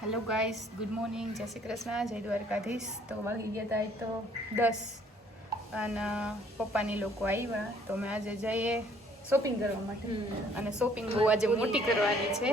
Hello guys, good morning, જય શ્રી કૃષ્ણ, જય દ્વારકાધીશ. તો વાગી ગયા હતા તો 10 અને પપ્પાની લોકો આવ્યા તો અમે આજે જઈએ શોપિંગ કરવા માટે. અને શોપિંગ બહુ આજે મોટી કરવાની છે.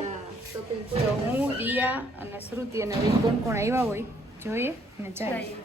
તો હું, રિયા અને શ્રુતિ અને કોણ કોણ આવ્યા હોય જોઈએ ને જાય.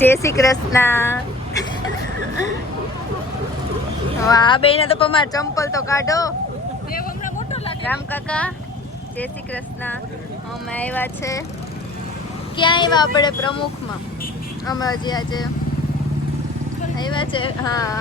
જય શ્રી કૃષ્ણ. વાહ બેને તો તમારા ચંપલ તો કાઢો. રામ કાકા જય શ્રી કૃષ્ણ. અમે આવ્યા છે ક્યાં આવ્યા આપણે પ્રમુખમાં. અમે હજી આજે આવ્યા છે. હા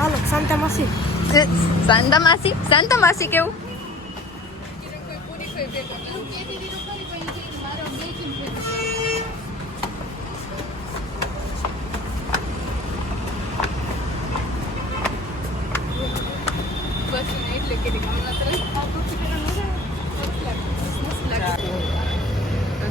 હાલો શાંતા માસી. શાંતા માસી કેવું.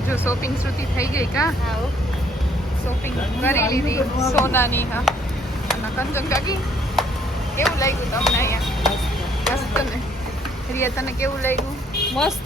જો શોપિંગ શ્રુતિ થઈ ગઈ કા. શોપિંગ કરી લીધી સોનાની. હા અને કંચન કાકી કેવું લાગ્યું તમને અહીંયા? મસ્ત ને રિયા, તને કેવું લાગ્યું? મસ્ત.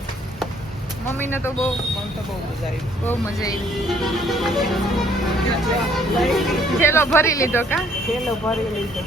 મમ્મીને તો બહુ મને તો બહુ મજા આવી. બહુ મજા આવી. થેલો ભરી લીધો કા? થેલો ભરી લીધો.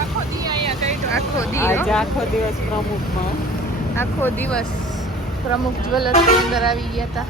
આખો દી અહીંયા આખો દી આજે આખો દિવસ પ્રમુખમાં. આખો દિવસ પ્રમુખ જ્વેલર્સની અંદર આવી ગયા હતા.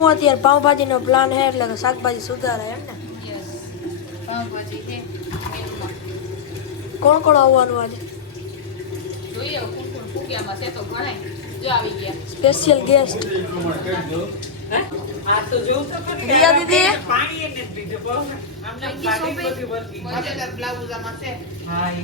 હું અત્યારે પાવભાજી નો પ્લાન હે એટલે શાકભાજી સુધારે એમ ને. પાવભાજી છે મેનુમાં. કોણ કોણ આવવાનું આજે? જોઈએ કુકુર ફૂગ્યામાં છે તો ગણાય. જો આવી ગયા સ્પેશિયલ ગેસ્ટ આ તો જોઉં તો ખરી. રિયા દીદી પાણી એને દીધું બહુ. આમને પાણી બધી વર્તી. બ્લાઉઝ આમાં છે. હા એ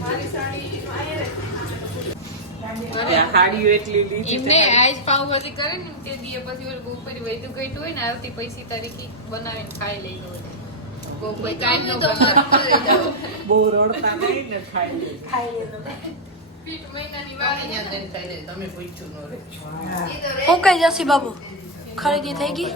મારી સાડી હાડીઓ એટલી લીધી એમને આજ પાવભાજી કરે ને તે દીએ પછી ઓલું બહુ પરી વૈધું ગઈતું હોય ને આવતી પૈસી તારીખી બનાવીને ખાઈ લઈ લો. બહુ કોઈ કાઈ ન બહુ રડતા નહીં ને ખાઈ પીઠ મહિનાની વાળી તમે પૂછ્યું ન રે. હું કઈ જશી બાબુ? ખરીદી થઈ ગઈ?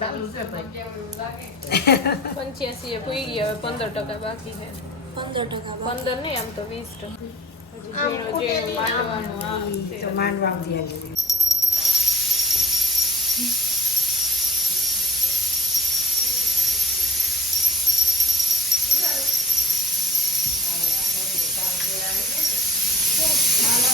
ચાલુ છે ભાઈ. 85 પૂરી ગઈ, હવે 15% બાકી છે. 15%. 15 નહીં, આમ તો 20%. હજી ઝીણું માંડવાનું આ છે. તો માંડવા દે.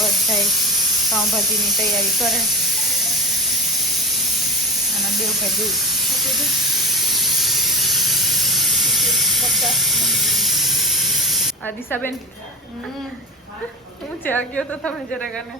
બધા પાવભાજીની તૈયારી કરે અને દેવભાઈ દૂધ દિશાબેન હું છે ગયો તો તમે જરાક. અને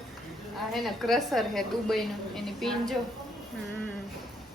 આ હે ને ક્રશર હે દુબઈનું, એની પિન જો.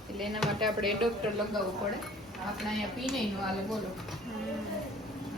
એટલે એના માટે આપણે એડોપ્ટર લગાવવું પડે. આપણે અહીંયા પીને નું હાલે બોલો.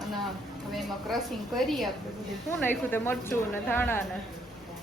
અને હવે એમાં ક્રશિંગ કરી આપણે. શું નાખ્યું તે? મરચું ને ધાણા ને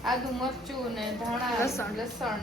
આદુ મરચું ને ધાણા લસણ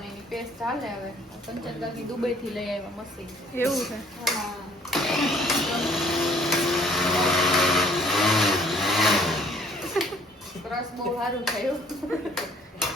ને એની પેસ્ટ હાલે. હવે કંચનદાની દુબઈ થી લઈ આવ્યા મશીન. એવું છે. ક્રશ બહુ સારું થયું.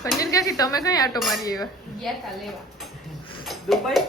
કંચન ક્યાંથી તમે કઈ આટો મારી આવ્યા? ગયા તા લેવા દુબઈ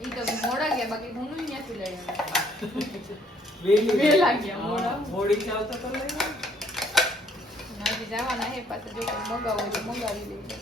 ઈ તો મોડા ગયા, બાકી હું ત્યાંથી લઈ વેલી વેલા ગયા મોડા. મોડી ચાલ તો લઈ હજી જવાના હે પાછા. જો કોઈ મગાવું હોય તો મગાવી લેજો.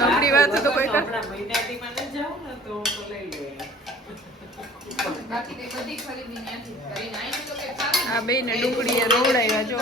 નબળી વાત તો કોઈ મહિનાથીમાં ન જાવ ને તો લઈ લે. બાકી તે બધી ખરીદી ત્યાંથી કરીને આઈને તો કઈ ખાવી. આ બે ને ડુંગળી રોવડાવ્યા જો.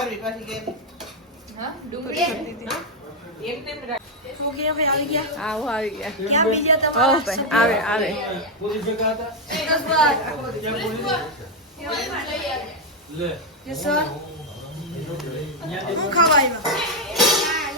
હા ડુંગળી ખરીદી હતી. એમ તેમ રાખ. છોકરીઓ ભાઈ આવી ગયા? આવો આવી ગયા. ક્યાં બીજા આવો તમારા? ભાઈ આવે આવે. યસર હું ખાવા આવ્યા?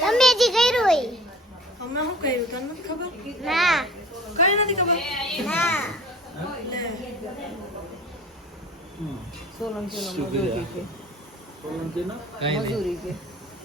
તમે જે કર્યું હોય અમે શું કર્યું તને નથી ખબર? ના કઈ નથી ખબર? ના લે મજૂરી કે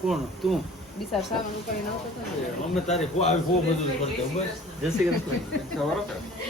કોણ તું? બિસાર સામાન કરીને આવતો હતો ને. અમે તારે આવી બહુ બધું કરતો બસ. જય શ્રી કૃષ્ણ.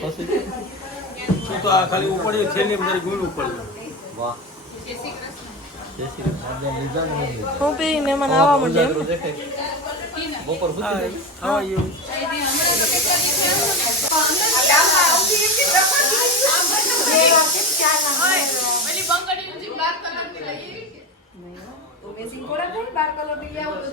પછી તો આ ખાલી ઉપર એક થેલી અંદર ગુણ ઉપર વાહ હું પી મહેમાન આવવા માંડે એમ. બપોર સુધી હા એવું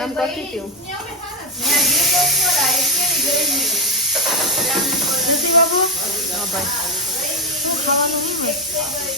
આમ કરતી હતી હું.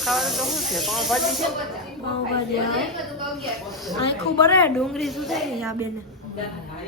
ખાવાનું તો શું છે પાવભાજી છે પાવભાજી આવે. આખું બરે ડુંગળી સુધારી આ બેને.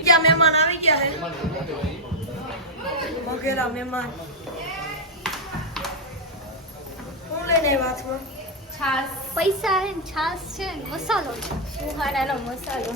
ક્યાં મહેમાન આવી ગયા છે વગેરે મહેમાન. હું લઈને આવ્યા છો? છાસ પૈસા હે ને છાસ છે ને મસાલો છે સુહાણાનો મસાલો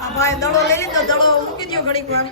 આ ભાઈ દડો લઈ લીધો. દડો મૂકી દો ઘડીક વાર.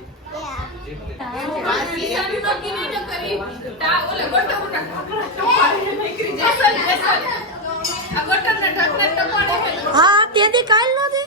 હા તેથી કાલ નહોતી.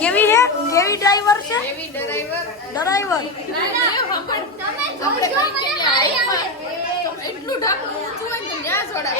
કેવી છે? કેવી ડ્રાઈવર છે? ડ્રાઈવર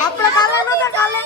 આપણે કાલે નહોતા કાલે.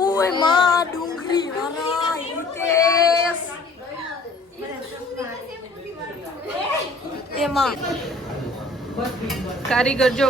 ઓય માં ડુંગળી વાળા હિતેશ એમાં કારીગર જો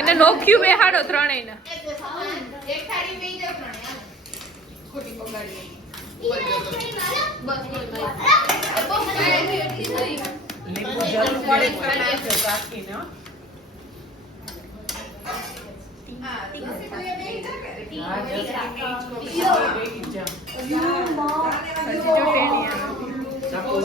એને નોખ્યું બેહાડો ત્રણેયને. લીંબુ જરૂર પડે તો નાખજો ચાખીને હો.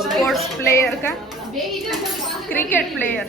સ્પોર્ટ્સ પ્લેયર કા ક્રિકેટ પ્લેયર.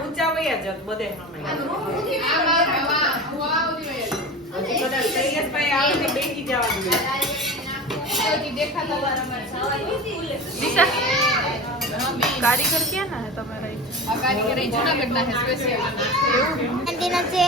ઊંચા વયા જાત બધે શૈલેષભાઈ આવે બેસી જવાનું કારીગર ક્યાં ના હે તમારા? કારીગર જુનાગઢ ના હે સ્પેશિયલ. અંદરના છે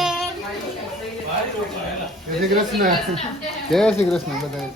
જય શ્રી કૃષ્ણ જય શ્રી કૃષ્ણ બધા.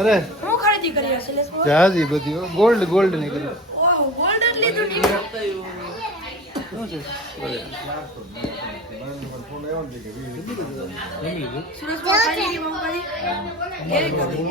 અરે હું ખરીદી કરી હશે લેસ. જહાજી બધી ગોલ્ડ ગોલ્ડ ની કરી. ઓહો ગોલ્ડ જ લીધું ને. શું છે સુરતમાં ખરીદી મમ્મી કેવી કરી?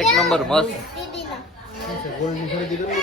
એક નંબર મસ્ત. ગોલ્ડ ની ખરીદી કરી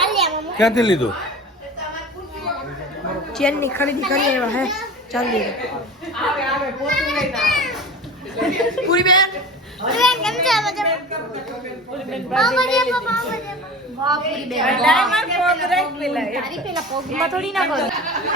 આલિયા મમ્મી ક્યાંથી લીધું? ચેન ની ખરીદી કરી આવ્યા હે ચાંદી. પૂરી બેન ઓરે કેમ છે મજા પાવભાજી આપો પાવભાજી વાહ પૂરી બેન તારી પેલા પોગમાં થોડી ના કરો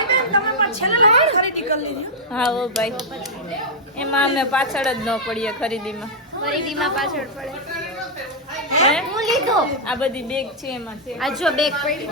બેન તમે પણ છેલ્લે લાવી ખરીદી કરી લીધી. હા ઓ ભાઈ એમાં અમે પાછળ જ ન પડીએ ખરીદીમાં. ખરીદીમાં પાછળ પડે હે હું લીધો આ બધી બેગ છે એમાં છે. આ જો બેગ પડી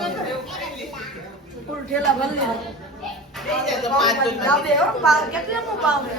ફૂલ ઠેલા ભરી લીધા. લાવે હો પાવ કેટલાનું પાવ છે?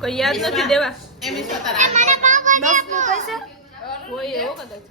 કોઈ યાદ નથી દેવા. એ મને પાવભાજી 10 નું કઈ છે? હોય એવો કદાચ.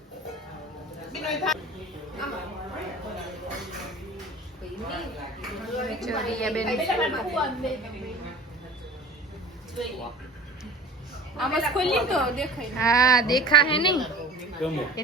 આમાં ખોલી તો દેખાય. હા દેખા હે નહીં.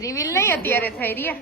રિવીલ નહીં અત્યારે થઈ રહ્યા.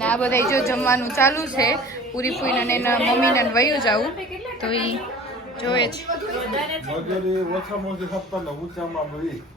ના બધા જો જમવાનું ચાલુ છે. પૂરી ફૂઈને અને એના મમ્મીને વયું જાવું તો એ જોવે છે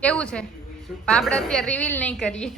કેવું છે. આપણે અત્યારે રિવીલ નહીં કરીએ.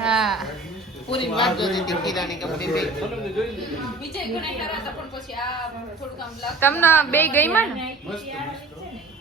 હા પૂરી વાત જોતી હતી કીરાની કંપની થઈ વિજય ઘણા કરા હતા પણ પછી આ થોડુંક આમ લાગ તમને બે ગઈમાં ને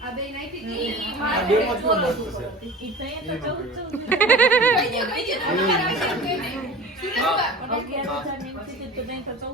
આ બે નાઈટી હતી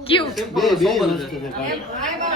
क्यों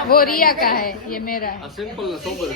वो रिया का है ये मेरा है સિમ્પલ ને સોબર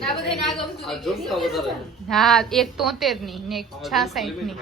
આ બધા ના ગમતું આ જમતા વધારે हाँ एक 73 ની ને એક 66 ની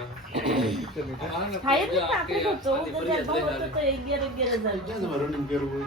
રનિંગ કરવું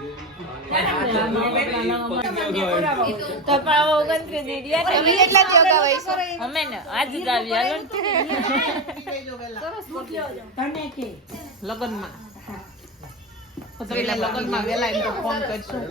તમે કેટલા જગાવાય છો અમે ને આજ જ આવી હાલો લગનમાં લગનમાં વેલા એમ તો ફોન કરશું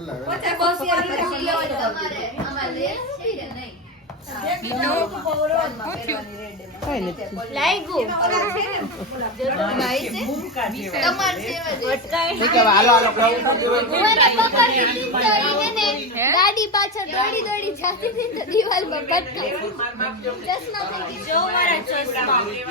ગાડી પાછળ દોડી દોડી જાતી હતી તો દીવાલ પર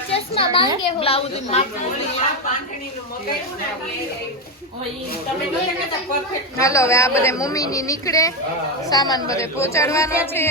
ચશ્મા બાંગે હો હાલો હવે આ બધે મમ્મી ની નીકળે સામાન બધે પહોંચાડવાનો છે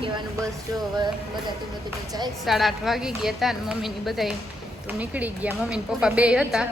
કહેવાનું બસ જો હવે બધા તું બધું જાય 8:30 વાગી ગયા હતા ને મમ્મી ની બધા તો નીકળી ગયા મમ્મી ને પપ્પા બે હતા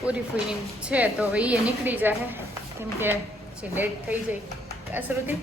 પૂરી ફૂઈની છે તો હવે એ નીકળી જાય કેમ કે જે લેટ થઈ જાય શ્રુતિ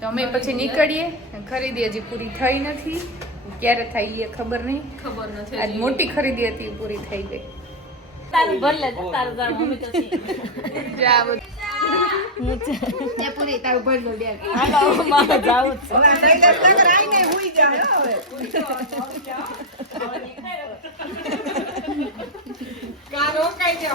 તો અમે પછી નીકળીએ ખરીદી હજી પૂરી થઈ નથી ક્યારે થાય એ ખબર નહીં આજ મોટી ખરીદી હતી પૂરી થઈ ગઈ તારું ભલે તારું ગામ મમ્મી તો જા બધું પૂરી તારું ભરલો દે હાલો મારે જાવું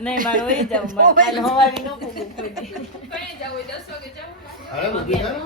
નહીં મારે વહી જાવ કાલે હવારી નો પૂગું કોઈ દી. કઈ જાવ 10 વાગે જાવ અરે મૂકી જાઓ.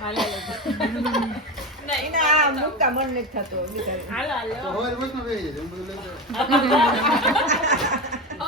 હાલો હાલો તો હવે બસમાં બેસી જજો. એમ બધું લઈ જાઓ.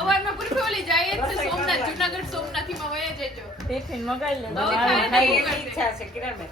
સવારમાં પૂરી ફોલી જાય છે સોમનાથ જુનાગઢ સોમનાથી માં વયા જજો ટિફિન મગાઈ લે હવે ખાય નહીં ઈચ્છા છે કિરણબેન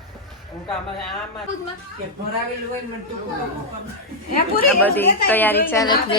હું કામ આમાં કે ભરાવેલું હોય ને મને ટૂંકું બધી તૈયારી ચાલે છે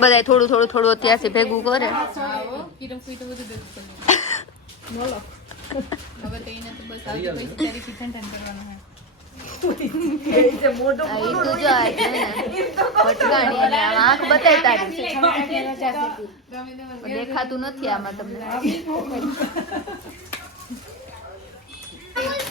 બધા થોડું થોડું થોડું અત્યારથી ભેગું કરે આવો કિરણ ફૂઈ તો બધું ભેગું કરી બોલો હવે તો એને તો બસ આવતી પૈસા તારીખથી ઠંડન કરવાનું હોય આ ઈ તું જો આ છે ને વટગાણી અને આમ આંખ બતાય તારી દેખાતું નથી આમાં તમને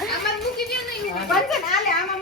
આમાં મૂકી દે નહીં બંધન આલે આમાં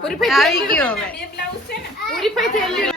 પૂરી ફઈ આવી ગયો હવે પૂરી ફઈ થેલી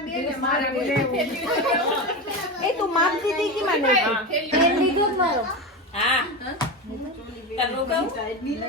એ તું માપ દીધી કે મને તેલ લીધો જ મારો હા તાર રોકાવું નહીં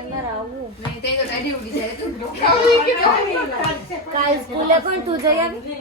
તે તો ગાડી ઉડી જાય તું કાલ સ્કૂલે પણ તું જઈ આવી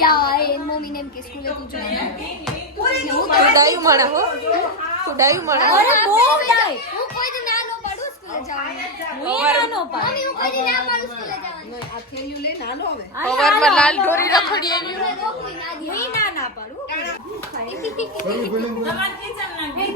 યા એ મમ્મી ને એમ કે સ્કૂલે તું જઈ આવી ડાયું માણા હો તું ડાયું માણા અરે બહુ ડાય હું કોઈ દી ના નો પાડું સ્કૂલે જવાનું હું નાનો પા મમ્મી હું કોઈ દી ના પાડું સ્કૂલે જવાનું આ થેલિયું લઈને હાલો હવે સવારમાં લાલ ઢોરી રખડી આવ્યું હું કોઈ ના દી હું ના પાડું પેલું પેલું તમાર કિચન ના ગઈ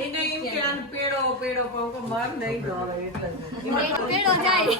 એને એમ કે આને પેડો પેડો પણ માર નહીં દો એટલે પેડો જાય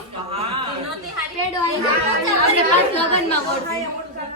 પેડો આવી જાય આપણે પાછ લગનમાં મળશું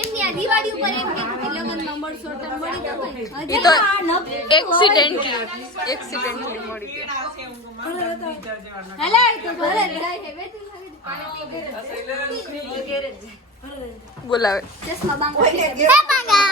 એમની આ દિવાળી ઉપર એમ કે લગનમાં મળશો તો મળી તો એ તો એક્સિડેન્ટલી મળી ગયું હલા તો ભલે જાય બે તું બોલાવે ચશ્મા બાંગો હે બાંગા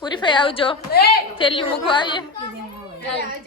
પૂરી ફઈ આવજો થેલિયું મૂકવા આવીએ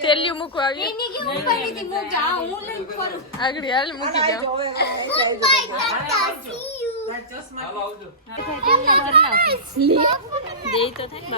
થેલિયું મૂકવા આવીએ એની કે હું કરી દી મુક જા હું લઈ ફરું આગળ હાલ મૂકી જાઓ good bye tata see you હાલો આવજો દે તો થાય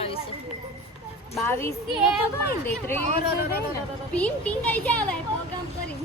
22 પીમ ટીંગાઈ જાવે પ્રોગ્રામ કરી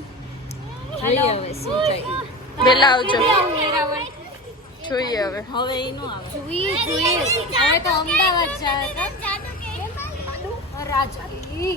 જોઈએ હવે શું થાય વેલા આવજો જોઈએ હવે હવે ઈ નો આવે જોઈએ હવે તો અમદાવાદ જાય રાજકી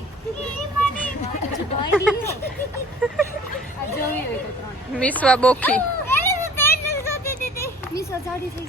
મિસવા બોખી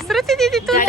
શ્રુતિ દીદી તું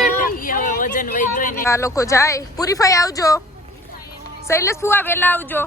આ લોકો જાય પુરીફાઈ આવજો શૈલેષ ફુવા વેલા આવજો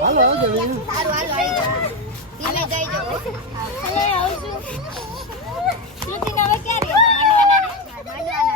હાલો આવજો બેન.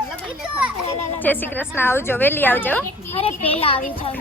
જય શ્રી કૃષ્ણ આવજો વેલી આવજો અરે પેલા આવી જાવ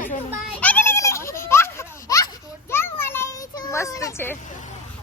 મસ્ત છે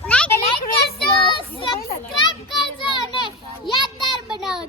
લાઈક કરજો સબસ્ક્રાઇબ કરજો અને યાદગાર બનાવજો